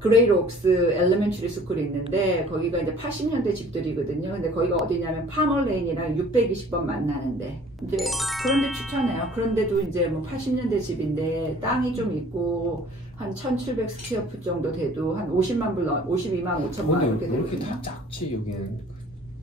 그레이트 옥스 엘리멘터리 스쿨이 있는데 거기가 이제 80년대 집들이거든요. 근데 거기가 어디냐면 파머레인이랑 620번 만나는데 이제 그런데 추천해요. 그런데도 이제 뭐 80년대 집인데 땅이 좀 있고 한 1700 스퀘어풋 정도 돼도 한 50만 불, 52만 5천만 원 이렇게 되거든요. 이렇게 다 작지 여기는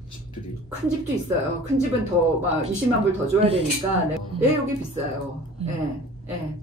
집들이. 큰 집도 있어요. 큰 집은 더 막 20만 불 더 줘야 되니까. 예, 여기 비싸요. 예, 예.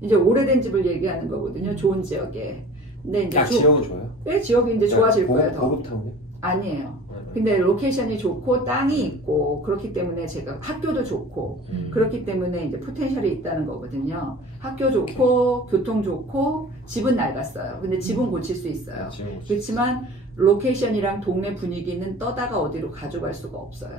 이제 오래된 집을 얘기하는 거거든요. 좋은 지역에. 근데 이제 지역은 좋아요? 예, 지역이 이제 좋아질 거예요. 더. 고급타운이요? 아니에요. 근데 로케이션이 좋고 땅이 있고 그렇기 때문에 제가 학교도 좋고 그렇기 때문에 이제 포텐셜이 있다는 거거든요. 학교 좋고 교통 좋고 집은 낡았어요. 근데 집은 고칠 수 있어요. 그렇지만 로케이션이랑 동네 분위기는 떠다가 어디로 가져갈 수가 없어요.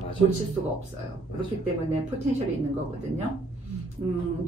맞아요. 고칠 수가 없어요. 그렇기 때문에 포텐셜이 있는 거거든요.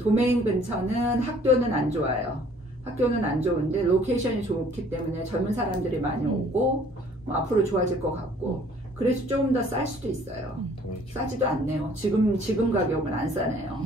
도메인 근처는 학교는 안 좋아요. 학교는 안 좋은데 로케이션이 좋기 때문에 젊은 사람들이 많이 오고 뭐 앞으로 좋아질 것 같고 그래서 조금 더 쌀 수도 있어요. 싸지도 않네요. 지금 가격은 안 싸네요.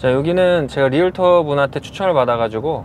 자, 여기는 제가 리얼터 분한테 추천을 받아가지고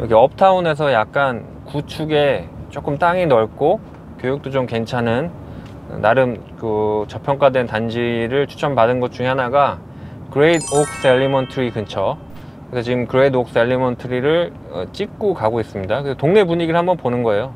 여기 업타운에서 약간 구축에 조금 땅이 넓고 교육도 좀 괜찮은 나름 그 저평가된 단지를 추천받은 것 중에 하나가 그레이트 옥스 엘리먼트리 근처. 그래서 지금 그레이트 옥스 엘리먼트리를 찍고 가고 있습니다. 그래서 동네 분위기를 한번 보는 거예요.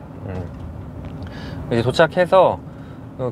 이제 도착해서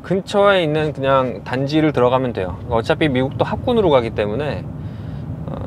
근처에 있는 그냥 단지를 들어가면 돼요. 어차피 미국도 합군으로 가기 때문에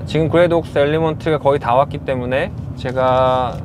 지금 그레이트 옥스 엘리먼트리가 거의 다 왔기 때문에 제가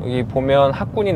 여기 보면 학군이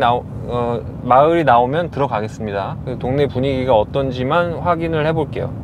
마을이 나오면 들어가겠습니다. 동네 분위기가 어떤지만 확인을 해 볼게요.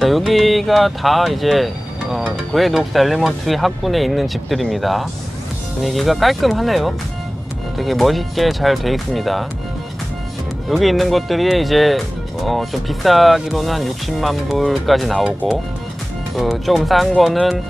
자, 여기가 다 이제 그레이트 옥스 엘리먼트리 학군에 있는 집들입니다. 분위기가 깔끔하네요. 되게 멋있게 잘 돼 있습니다. 여기 있는 것들이 이제 좀 비싸기로는 한 60만 불까지 나오고 조금 싼 거는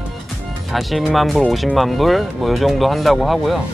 40만 불, 50만 불 뭐 요 정도 한다고 하고요.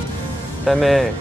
그 다음에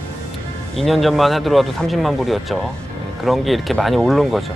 2년 전만 하더라도 30만 불이었죠. 그런 게 이렇게 많이 오른 거죠.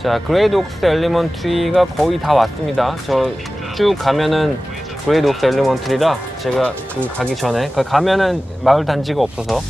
자, 그레이트 옥스 엘리먼트리가 거의 다 왔습니다. 저 쭉 가면은 그레이트 옥스 엘리먼트리라 제가 가기 전에 가면은 마을 단지가 없어서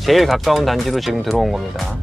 제일 가까운 단지로 지금 들어온 겁니다.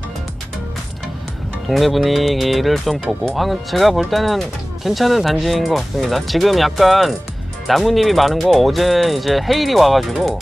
동네 분위기를 좀 보고 제가 볼 때는 괜찮은 단지인 것 같습니다. 지금 약간 나뭇잎이 많은 거 어제 이제 헤일이 와가지고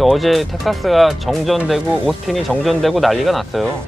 어제 텍사스가 정전되고 오스틴이 정전되고 난리가 났어요.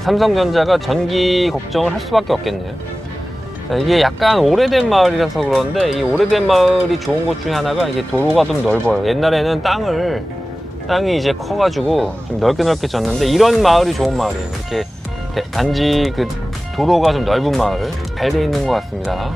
삼성전자가 전기 걱정을 할 수밖에 없겠네요. 자, 이게 약간 오래된 마을이라서 그런데 이 오래된 마을이 좋은 것 중에 하나가 이게 도로가 좀 넓어요. 옛날에는 땅이 이제 커가지고 좀 넓게 졌는데 이런 마을이 좋은 마을이에요. 이렇게 단지 도로가 좀 넓은 마을 잘 돼 있는 것 같습니다.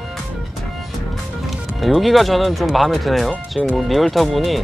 여기가 저는 좀 마음에 드네요. 지금 리얼터 분이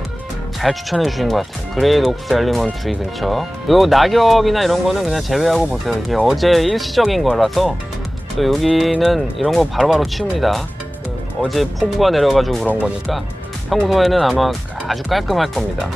잘 추천해 주신 것 같아요. 그레이트 옥스 엘리먼트리 근처. 요 낙엽이나 이런 거는 그냥 제외하고 보세요. 이게 어제 일시적인 거라서 또 여기는 이런 거 바로바로 치웁니다. 어제 폭우가 내려가지고 그런 거니까 평소에는 아마 아주 깔끔할 겁니다.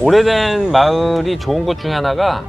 오래된 마을이 좋은 것 중에 하나가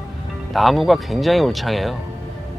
나무가 굉장히 울창해요.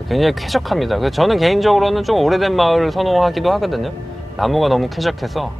굉장히 쾌적합니다. 그래서 저는 개인적으로는 좀 오래된 마을을 선호하기도 하거든요. 나무가 너무 쾌적해서.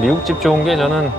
미국 집 좋은 게 저는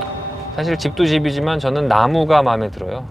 사실 집도 집이지만 저는 나무가 마음에 들어요.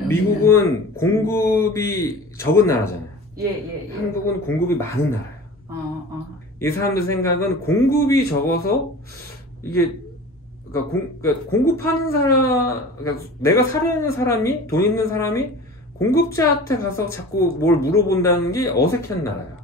미국은 공급이 적은 나라잖아요. 예. 한국은 공급이 많은 나라예요. 이 사람들 생각은 공급이 적어서 이게 그러니까 공급하는 사람, 그러니까 내가 사려는 사람이, 돈 있는 사람이 공급자한테 가서 자꾸 뭘 물어본다는 게 어색한 나라야.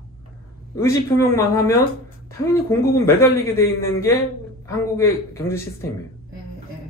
의지 표명만 하면 당연히 공급은 매달리게 돼 있는 게 한국의 경제 시스템이에요.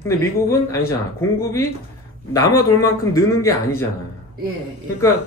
근데 미국은 아니잖아. 공급이 남아돌 만큼 느는 게 아니잖아. 그러니까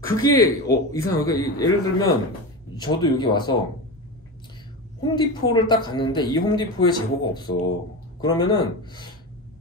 그게 이상해. 그러니까 예를 들면 저도 여기 와서 홈디포를 딱 갔는데 이 홈디포에 재고가 없어. 그러면은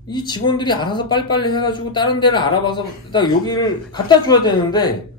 이 직원들이 알아서 빨리빨리 해가지고 다른 데를 알아봐서 딱 여기를 갖다 줘야 되는데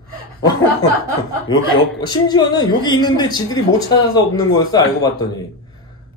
여기 심지어는 여기 있는데 지들이 못 찾아서 없는 거였어. 알고 봤더니.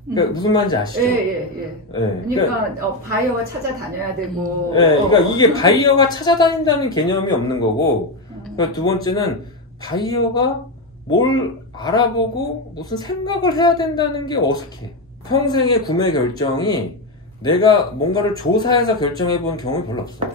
그러니까 무슨 말인지 아시죠? 예. 그러니까 바이어가 찾아다녀야 되고. 그러니까 이게 바이어가 찾아다닌다는 개념이 없는 거고. 그러니까 두 번째는 바이어가 뭘 알아보고 무슨 생각을 해야 된다는 게 어색해. 평생의 구매 결정이 내가 뭔가를 조사해서 결정해 본 경험이 별로 없어.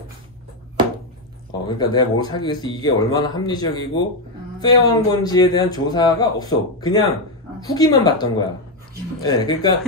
그러니까 내가 뭘 사기 위해서 이게 얼마나 합리적이고 페어한 건지에 대한 조사가 없어. 그냥 후기만 봤던 거야. 네, 그러니까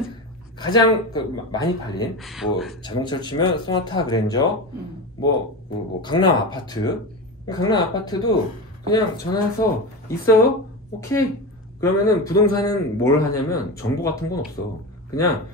가장 많이 팔린 뭐 자동차를 치면 소나타 그랜저, 뭐 강남 아파트. 강남 아파트도 그냥 전화해서 있어요? 오케이. 그러면은 부동산은 뭘 하냐면 정보 같은 건 없어. 그냥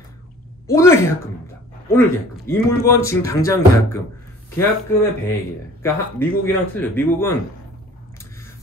오늘 계약금입니다. 오늘 계약금. 이 물건 지금 당장 계약금. 계약금의 배액이에요. 그러니까 미국이랑 틀려. 미국은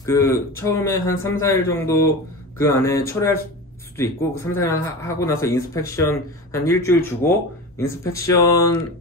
그 처음에 한 3, 4일 정도 그 안에 철회할 수도 있고 그 3, 4일 하고 나서 인스펙션 한 일주일 주고 인스펙션에서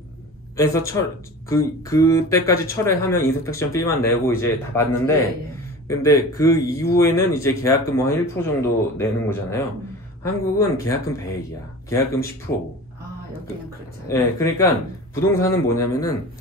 그때까지 철회하면 인스펙션 피만 내고 이제 다 받는데 근데 그 이후에는 이제 계약금 뭐 한 1% 정도 내는 거잖아요. 한국은 계약금 배액이야. 계약금 10%고. 아, 여기는 그렇죠. 예, 그러니까 부동산은 뭐냐면은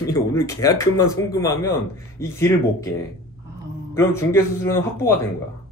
이미 오늘 계약금만 송금하면 이 딜을 못 깨. 그럼 중개 수수료는 확보가 된 거야.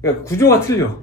그러니까 구조가 틀려.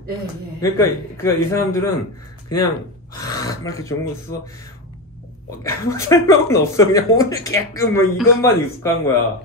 그러니까 이 사람들은 그냥 막 이렇게 좋은 거 써. 설명은 없어. 그냥 오늘 계약금 뭐 이것만 익숙한 거야.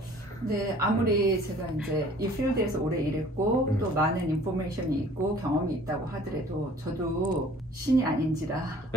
네, 아무리 제가 이제 이 필드에서 오래 일했고 또 많은 인포메이션이 있고 경험이 있다고 하더라도 저도 신이 아닌지라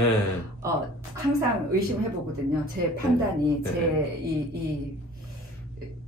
항상 의심해 보거든요. 제 판단이 이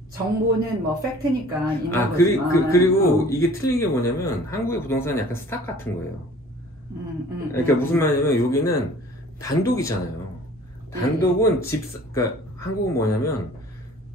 정보는 뭐 팩트니까 있는 거지만 그리고 이게 틀린 게 뭐냐면 한국의 부동산은 약간 스탁 같은 거예요. 그러니까 무슨 말이냐면 여기는 단독이잖아요. 단독은 그러니까 한국은 뭐냐면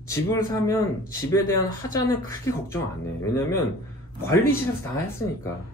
집을 사면 집에 대한 하자는 크게 걱정 안 해. 왜냐면 관리실에서 다 했으니까.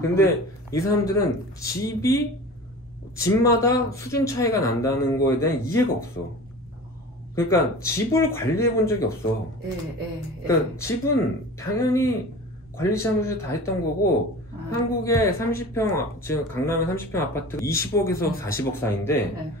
근데 이 사람들은 집마다 수준 차이가 난다는 거에 대한 이해가 없어. 그러니까 집을 관리해 본 적이 없어. 그러니까 집은 당연히 관리 사무실 다 했던 거고 한국의 30평 지금 강남의 30평 아파트 20억에서 40억 사이인데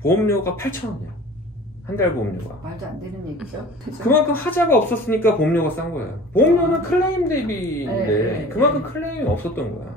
보험료가 8,000원이야. 한 달 보험료가. 말도 안 되는 얘기죠. 그만큼 하자가 없었으니까 보험료가 싼 거예요. 보험료는 클레임 대비인데 그만큼 클레임이 없었던 거야.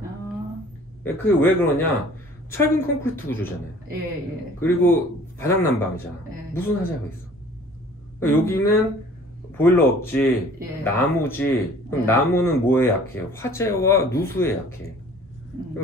그 왜 그러냐? 철근 콘크리트 구조잖아요. 그리고 바닥 난방이잖아. 무슨 하자가 있어? 그러니까 여기는 보일러 없지, 나무지. 그럼 나무는 뭐에 약해요? 화재와 누수에 약해.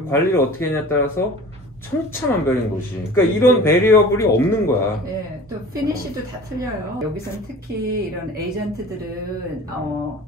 관리를 어떻게 하냐에 따라서 천차만별인 것이. 그러니까 이런 베리어블이 없는 거야. 또 피니시도 다 틀려요. 여기서는 특히 이런 에이전트들은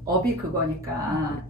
업이 그거니까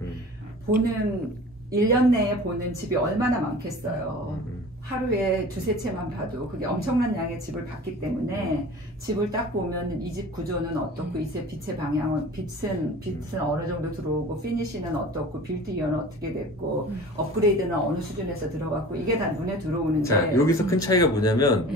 보는 1년 내에 보는 집이 얼마나 많겠어요. 하루에 두세 채만 봐도 그게 엄청난 양의 집을 봤기 때문에 집을 딱 보면 이 집 구조는 어떻고 이제 빛의 방향은 빛은 어느 정도 들어오고 피니시는 어떻고 빌드이어는 어떻게 됐고 업그레이드는 어느 수준에서 들어갔고 이게 다 눈에 들어오는데 자 여기서 큰 차이가 뭐냐면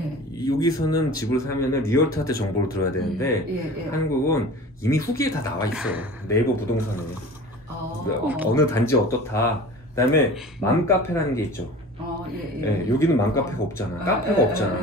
여기서는 집을 사면은 리얼터한테 정보를 들어야 되는데 한국은 이미 후기에 다 나와 있어. 네이버 부동산에 어느 단지 어떻다. 그 다음에 맘카페라는 게 있죠. 여기는 맘카페가 없잖아. 카페가 없잖아.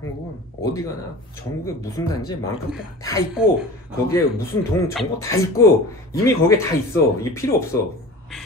한국은 어디 가나 전국에 무슨 단지에 맘카페가 다 있고 거기에 무슨 동 정보 다 있고 이미 거기에 다 있어. 이게 필요 없어.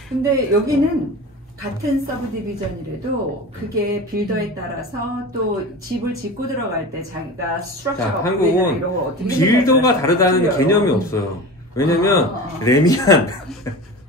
근데 여기는 같은 서브 디비전이라도 그게 빌더에 따라서 또 집을 짓고 들어갈 때 자기가 스트럭처가 한국은 이런 걸 어떻게 빌더가 다르다는 개념이 없어요. 왜냐면 레미안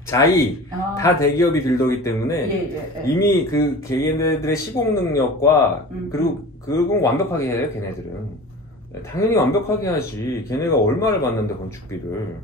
자이 다 대기업이 빌더이기 때문에 이미 그 걔네들의 시공 능력과 그리고 그건 완벽하게 해요. 걔네들은 당연히 완벽하게 하지. 걔네가 얼마를 받는데 건축비를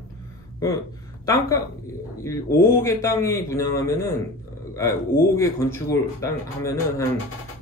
땅값 5억의 땅이 분양하면은 5억의 건축을 하면은 한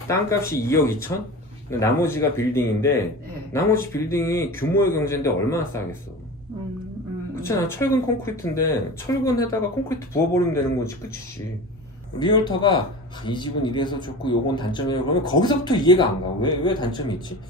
땅값이 2억 2천? 나머지가 빌딩인데 나머지 빌딩이 규모의 경제인데 얼마나 싸겠어. 그렇잖아. 철근 콘크리트인데 철근에다가 콘크리트 부어버리면 되는 거지. 끝이지. 리얼터가 이 집은 이래서 좋고 요건 단점이라고 그러면 거기서부터 이해가 안 가. 왜 단점이 있지?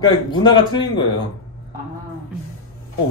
그러니까 문화가 틀린 거예요.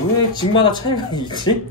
왜 집마다 차이가 있지?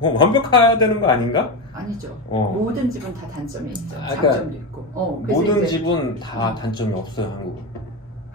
완벽해야 되는 거 아닌가? 아니죠. 모든 집은 다 단점이 있죠. 장점도 있고. 모든 집은 다 단점이 없어요. 한국은.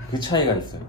그 차이가 있어요.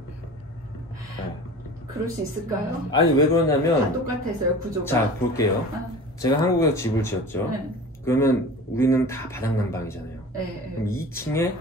그럴 수 있을까요? 아니 왜 다 그러냐면 똑같아서요, 구조가. 자 볼게요. 아. 제가 한국에서 집을 지었죠. 네. 그러면 우리는 다 바닥난방이잖아요. 네. 그럼 2층에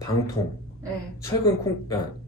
방통, 네. 철근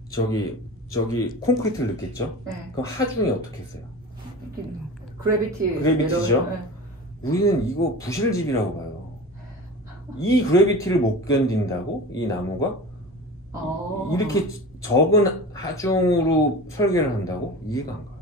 저기 콘크리트를 넣겠죠. 네. 그럼 하중이 어떻게 했어요? 내려오는, 그래비티죠? 네. 우리는 이거 부실집이라고 봐요. 이 그래비티를 못 견딘다고? 이 나무가? 이렇게 적은 하중으로 설계를 한다고? 이해가 안 가요.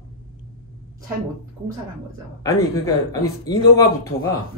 잘못 공사를 한 거죠. 아니 그러니까 아니 인허가부터가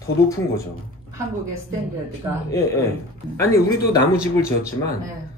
더 높은 거죠. 한국의 스탠다드가. 예. 아니 우리도 나무집을 지었지만 네.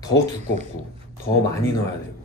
더 두껍고 더 많이 넣어야 되고.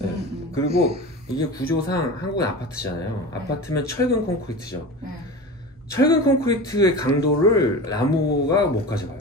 네. 그리고 이게 구조상 한국은 아파트잖아요. 아파트면 철근 콘크리트죠. 네. 철근 콘크리트의 강도를 나무가 못 가져가요.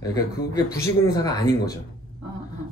그러니까 그게 부실공사가 아닌 거죠.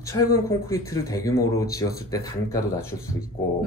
철근 콘크리트를 대규모로 지었을 때 단가도 낮출 수 있고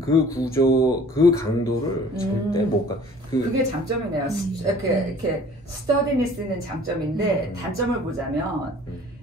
그 구조, 그 강도를 절대 못 가. 그게 장점이네요. 이렇게 스터디니스는 장점인데 단점을 보자면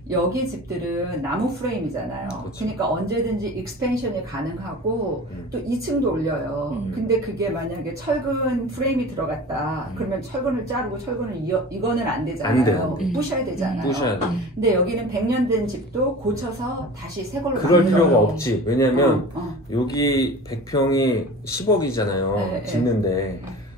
여기 집들은 나무 프레임이잖아요. 그렇죠. 그러니까 언제든지 익스펜션이 가능하고 또 2층도 올려요. 근데 그게 만약에 철근 프레임이 들어갔다. 그러면 철근을 자르고 철근을 이거는 안 되잖아요. 부셔야 되잖아요. 부셔야 돼. 근데 여기는 100년 된 집도 고쳐서 다시 새 걸로 그럴 만들어요. 필요가 없지. 왜냐면 어. 여기 100평이 10억이잖아요. 네, 짓는데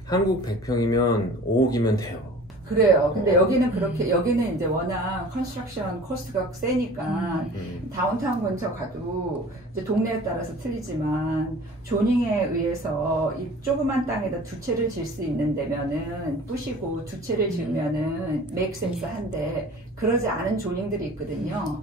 한국 100평이면 5억이면 돼요. 그래요. 근데 여기는 그렇게, 여기는 이제 워낙 컨스트럭션 코스트가 세니까 다운타운 근처 가도 이제 동네에 따라서 틀리지만 조닝에 의해서 이 조그만 땅에다 두 채를 지을 수 있는 데면은 부시고 두 채를 지으면은 make sense 한데 그러지 않은 조닝들이 있거든요.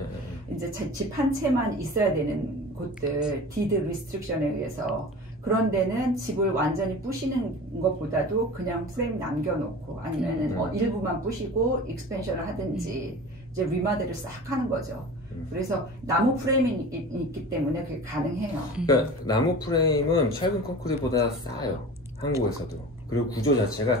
이제 집 한 채만 있어야 되는 곳들, 디드 리스트릭션에 의해서. 그런 데는 집을 완전히 부시는 것보다도 그냥 프레임 남겨놓고 아니면은 일부만 부시고 익스펜션을 하든지 이제 리마델을 싹 하는 거죠. 그래서 나무 프레임이 있기 때문에 그게 가능해요. 그러니까 나무 프레임은 철근 콘크리트보다 싸요. 한국에서도. 그리고 구조 자체가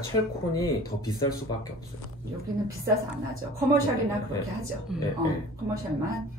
철콘이 더 비쌀 수밖에 없어요. 여기는 비싸서 안 하죠. 커머셜이나 그렇게 하죠. 커머셜만.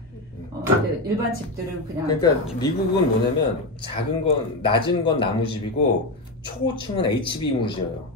근데 일반 집들은 그냥. 그러니까 미국은 뭐냐면 작은 건 낮은 건 나무집이고 초고층은 H빔으로 지어요.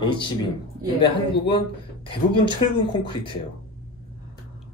H빔. 근데 한국은 대부분 철근 콘크리트예요.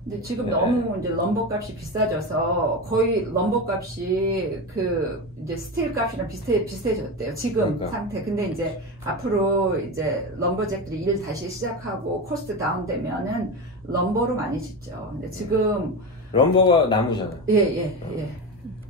근데 지금 너무 이제 럼버 값이 비싸져서 거의 럼버 값이 그 이제 스틸 값이랑 비슷해졌대요. 지금 그러니까. 상태. 근데 이제 앞으로 이제 럼버잭들이 일 다시 시작하고 코스트 다운되면은 럼버로 많이 짓죠. 근데 지금 럼버가 나무잖아요. 예.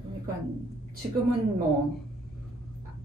그러니까 지금은 뭐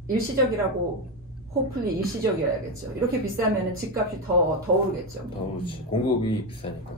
일시적이라고 호플리 일시적이어야겠죠. 이렇게 비싸면은 집값이 더 오르겠죠. 더 그렇지. 공급이 비싸니까.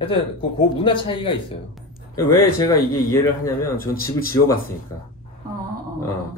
하여튼 그 문화 차이가 있어요. 왜 제가 이게 이해를 하냐면 전 집을 지어봤으니까.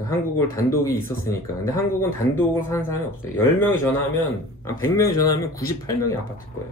한국을 단독이 있었으니까. 근데 한국은 단독을 사는 사람이 없어요. 10명이 전화하면 100명이 전화하면 98명이 아파트일 거예요.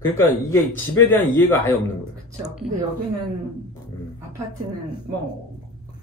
그러니까 이게 집에 대한 이해가 아예 없는 거예요. 그렇죠. 근데 여기는 아파트는 뭐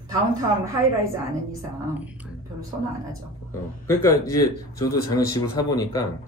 다운타운 하이라이즈 아닌 이상 별로 선호 안 하죠. 그러니까 이제 저도 작년 집을 사보니까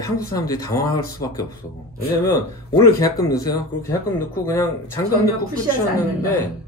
한국 사람들이 당황할 수밖에 없어. 왜냐면 오늘 계약금 넣으세요. 그리고 계약금 넣고 그냥 잔금 넣고 끝이었는데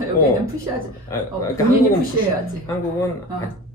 여기는 푸시하지. 그러니까 본인이 푸시해야지. 한국은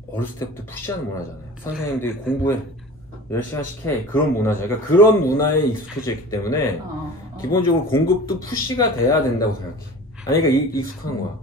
어렸을 때부터 푸시하는 문화잖아요. 선생님들이 공부해 10시간씩 해. 그런 문화죠. 그러니까 그런 문화에 익숙해져 있기 때문에 기본적으로 공급도 푸시가 돼야 된다고 생각해. 아니 그러니까 익숙한 거야.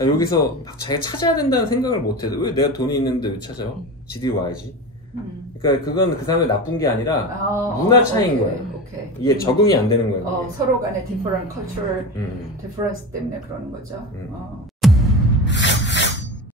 여기서 막 자기가 찾아야 된다는 생각을 못 해도 왜 내가 돈이 있는데 왜 찾아? 지들이 와야지. 그러니까 그건 그 사람의 나쁜 게 아니라 문화 차이인 거예요. 이게 적응이 안 되는 거예요. 서로 간의 different cultural difference 때문에 그러는 거죠.